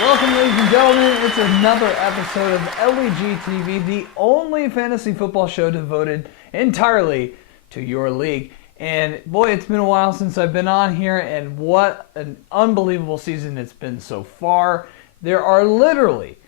Welcome, ladies and gentlemen. It's another episode of L.E.G TV, the only fantasy football show devoted entirely to your league. And boy, it's been a while since I've been on here, and what an unbelievable season it's been so far. There are literally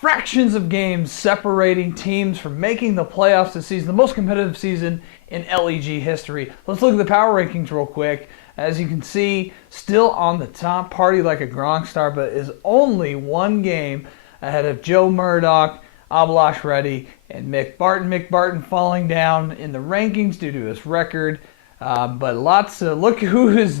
fractions of games separating teams from making the playoffs this season, the most competitive season in L.E.G history. Let's look at the power rankings real quick. As you can see, still on the top, Party like a Gronk star, but is only one game ahead of Joe Murdoch, Ablash Reddy, and Mick Barton. Mick Barton falling down in the rankings due to his record. But look who is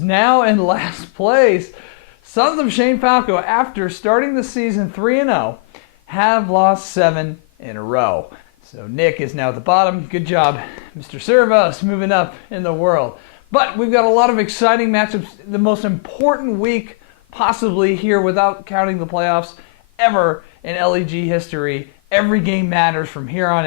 now in last place. Sons of Shane Falco, after starting the season 3-0, have lost 7 in a row. So Nick is now at the bottom. Good job, Mr. Servos, moving up in the world. But we've got a lot of exciting matchups. The most important week possibly here, without counting the playoffs, ever in L.E.G history. Every game matters from here on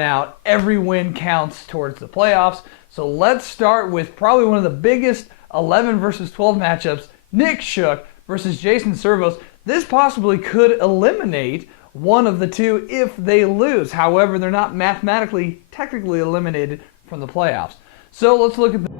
out. Every win counts towards the playoffs. So let's start with probably one of the biggest 11 versus 12 matchups. Nick Shook versus Jason Servos. This possibly could eliminate one of the two if they lose. However, they're not mathematically, technically eliminated from the playoffs. So let's look at the...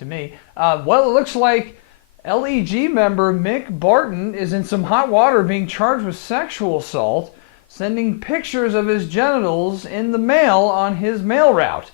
to me. Well, it looks like L.E.G member Mick Barton is in some hot water, being charged with sexual assault, sending pictures of his genitals in the mail on his mail route.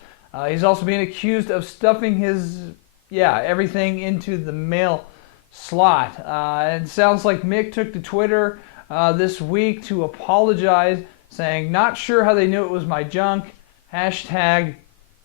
He's also being accused of stuffing his, everything into the mail slot. It sounds like Mick took to Twitter this week to apologize, saying, "Not sure how they knew it was my junk. Hashtag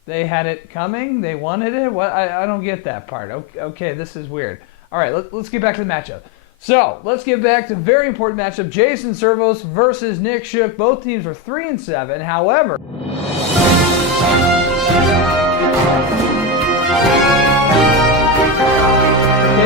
they had it coming. They wanted it." What? I don't get that part. Okay, this is weird. All right, let's get back to the matchup. So let's get back to a very important matchup: Jason Servos versus Nick Shook. Both teams are 3-7. However, okay,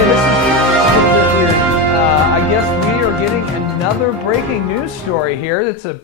this is a little bit weird. I guess we are getting another breaking news story here. It's a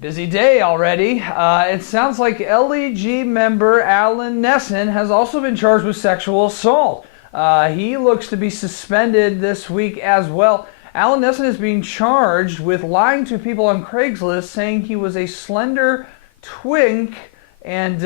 busy day already. It sounds like L.E.G member Alan Nesson has also been charged with sexual assault. He looks to be suspended this week as well. Alan Nesson is being charged with lying to people on Craigslist, saying he was a slender twink and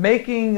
making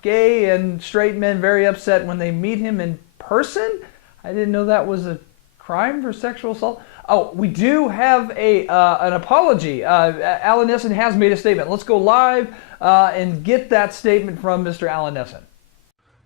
gay and straight men very upset when they meet him in person. I didn't know that was a crime for sexual assault. Oh, we do have an apology. Alan Nesson has made a statement. Let's go live and get that statement from Mr. Alan Nesson.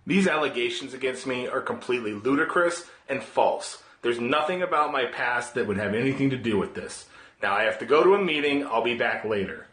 These allegations against me are completely ludicrous and false. There's nothing about my past that would have anything to do with this. Now I have to go to a meeting. I'll be back later.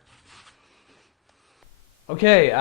Okay,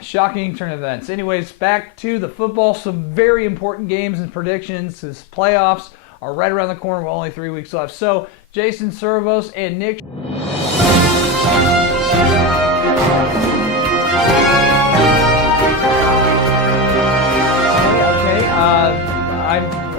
shocking turn of events. Anyways, back to the football. Some very important games and predictions. This playoffs are right around the corner. We're only 3 weeks left. So, Jason Servos and Nick.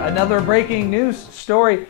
Another breaking news story.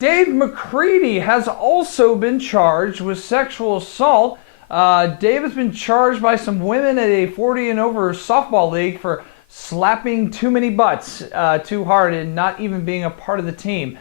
Dave McCready has also been charged with sexual assault. Dave has been charged by some women at a 40 and over softball league for slapping too many butts too hard and not even being a part of the team.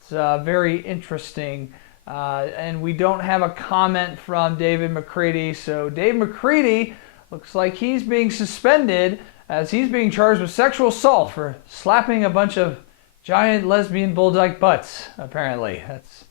It's very interesting. And we don't have a comment from David McCready. So Dave McCready looks like he's being suspended as he's being charged with sexual assault for slapping a bunch of giant lesbian bulldog butts, apparently. Is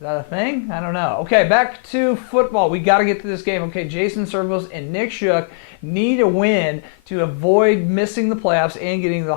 that a thing? I don't know. Okay, back to football. We got to get to this game. Okay, Jason Servos and Nick Shook need a win to avoid missing the playoffs and getting the...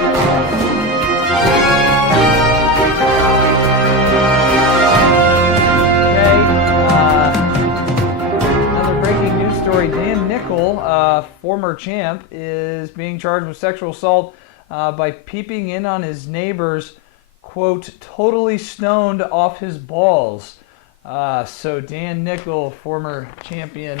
Another breaking news story. Dan Nickel former champ, is being charged with sexual assault by peeping in on his neighbors, quote, totally stoned off his balls. So Dan Nickel, former champion,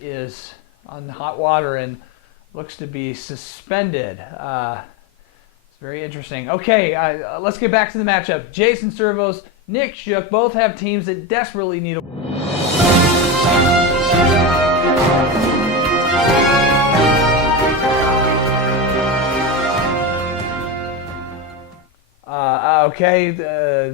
is on hot water and looks to be suspended. It's very interesting. Okay, let's get back to the matchup. Jason Servos, Nick Shook, both have teams that desperately need a...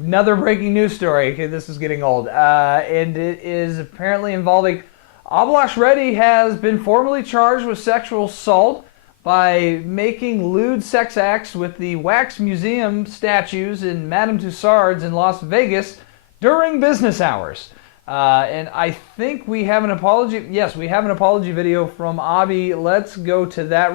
Another breaking news story. Okay, this is getting old. And it is apparently involving... Abhilash Reddy has been formally charged with sexual assault by making lewd sex acts with the Wax Museum statues in Madame Tussauds in Las Vegas during business hours. And I think we have an apology. Yes, we have an apology video from Abhi. Let's go to that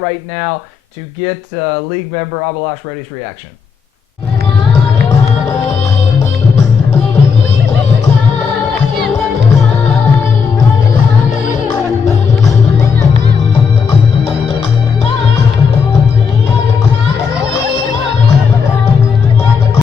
right now to get League member Abhilash Reddy's reaction.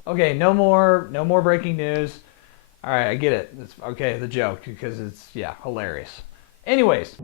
Okay, no more breaking news. All right, I get it. It's okay, the joke, because it's, yeah, hilarious. Anyways.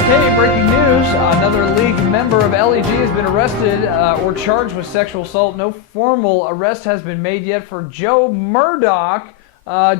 Okay, breaking news. Another league member of L.E.G has been arrested or charged with sexual assault. No formal arrest has been made yet for Joe Murdoch.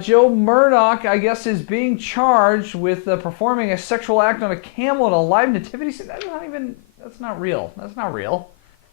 Joe Murdoch, I guess, is being charged with performing a sexual act on a camel at a live nativity scene. That's not real. That's not real.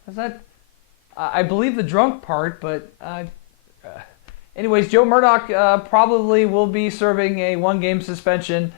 Is that? I believe the drunk part, but anyways, Joe Murdoch probably will be serving a 1-game suspension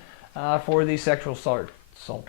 for the sexual assault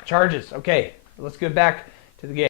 charges. Okay, let's get back to the game.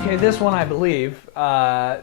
Okay, this one I believe.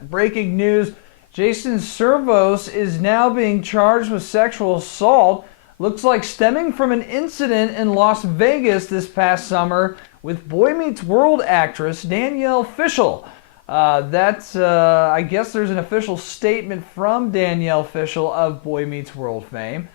Breaking news. Jason Servos is now being charged with sexual assault. Looks like stemming from an incident in Las Vegas this past summer with Boy Meets World actress Danielle Fishel. I guess there's an official statement from Danielle Fishel of Boy Meets World fame.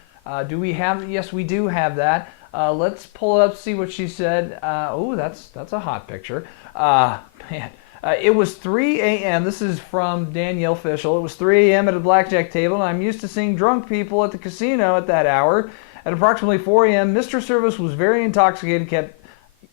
Do we have? Yes, we do have that. Let's pull it up, see what she said. Oh, that's a hot picture. Man. It was 3 a.m. This is from Danielle Fishel. It was 3 a.m. at a blackjack table, and I'm used to seeing drunk people at the casino at that hour. At approximately 4 a.m., Mr. Service was very intoxicated, kept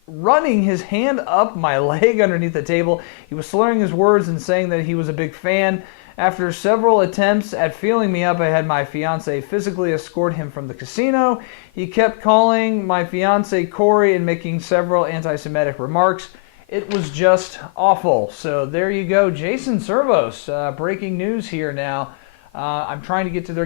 running his hand up my leg underneath the table. He was slurring his words and saying that he was a big fan. After several attempts at feeling me up, I had my fiancé physically escort him from the casino. He kept calling my fiancé Corey and making several anti-Semitic remarks. It was just awful. So there you go, Jason Servos. Breaking news here now. I'm trying to get to their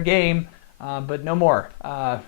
game, but no more.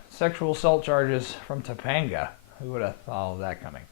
Sexual assault charges from Topanga. Who would have thought of that coming?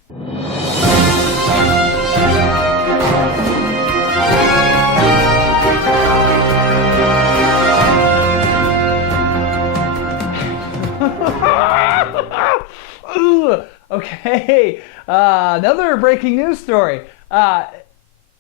Okay, another breaking news story.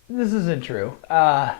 This isn't true. Pat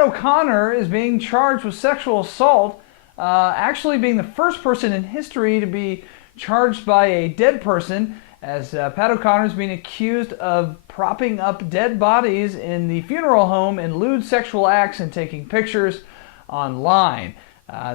O'Connor is being charged with sexual assault, actually being the first person in history to be charged by a dead person, as Pat O'Connor is being accused of propping up dead bodies in the funeral home in lewd sexual acts and taking pictures online.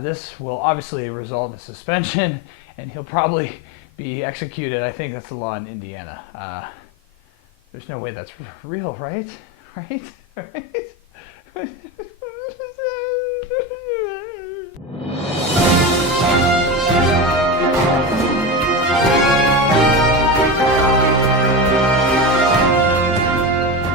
This will obviously result in a suspension, and he'll probably be executed. I think that's the law in Indiana. There's no way that's real, right? Right? Right?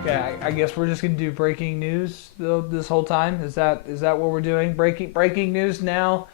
Okay, I guess we're just gonna do breaking news though this whole time. Is that what we're doing? Breaking news now.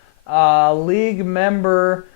League member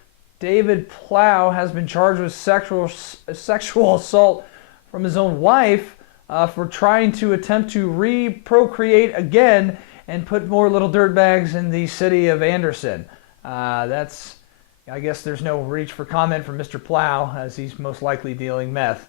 David Plow has been charged with sexual assault from his own wife for trying to attempt to reprocreate again and put more little dirtbags in the city of Anderson. That's I guess there's no reach for comment from Mr. Plow, as he's most likely dealing meth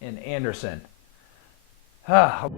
in Anderson. Yeah,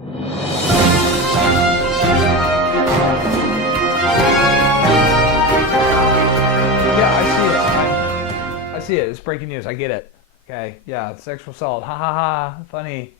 I see it. It's breaking news. I get it. Okay, yeah, sexual assault. Ha ha ha. Funny.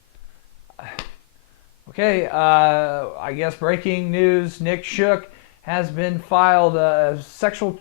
Okay, I guess breaking news. Nick Shook has been filed. Sexual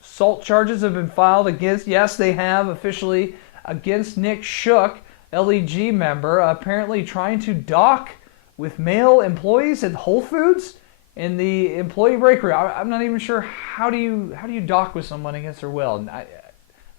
assault charges have been filed against. Yes, they have officially against Nick Shook, L.E.G member, apparently trying to dock with male employees at Whole Foods in the employee break room. I'm not even sure how do you dock with someone against their will. I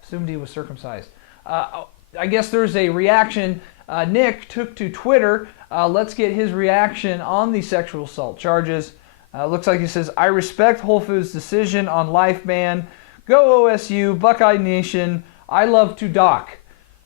assumed he was circumcised. I guess there's a reaction Nick took to Twitter. Let's get his reaction on the sexual assault charges. Looks like he says, "I respect Whole Foods' decision on life ban. Go OSU, Buckeye Nation. I love to dock."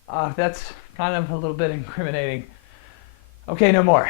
That's kind of a little bit incriminating. Okay, no more.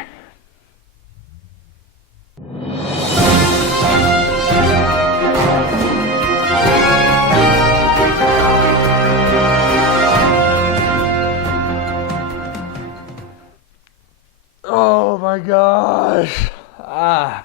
Oh my gosh.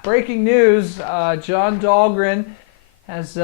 Breaking news. John Dahlgren has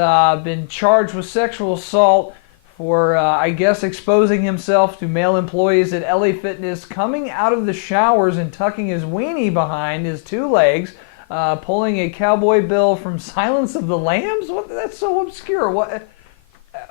been charged with sexual assault for, I guess, exposing himself to male employees at LA Fitness, coming out of the showers and tucking his weenie behind his two legs, pulling a cowboy bill from Silence of the Lambs? What? That's so obscure. What?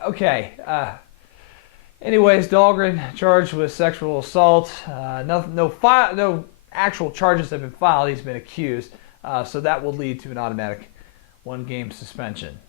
Okay. Anyways, Dahlgren charged with sexual assault. No actual charges have been filed. He's been accused. So that will lead to an automatic 1-game suspension.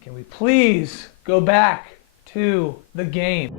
Can we please go back to the game?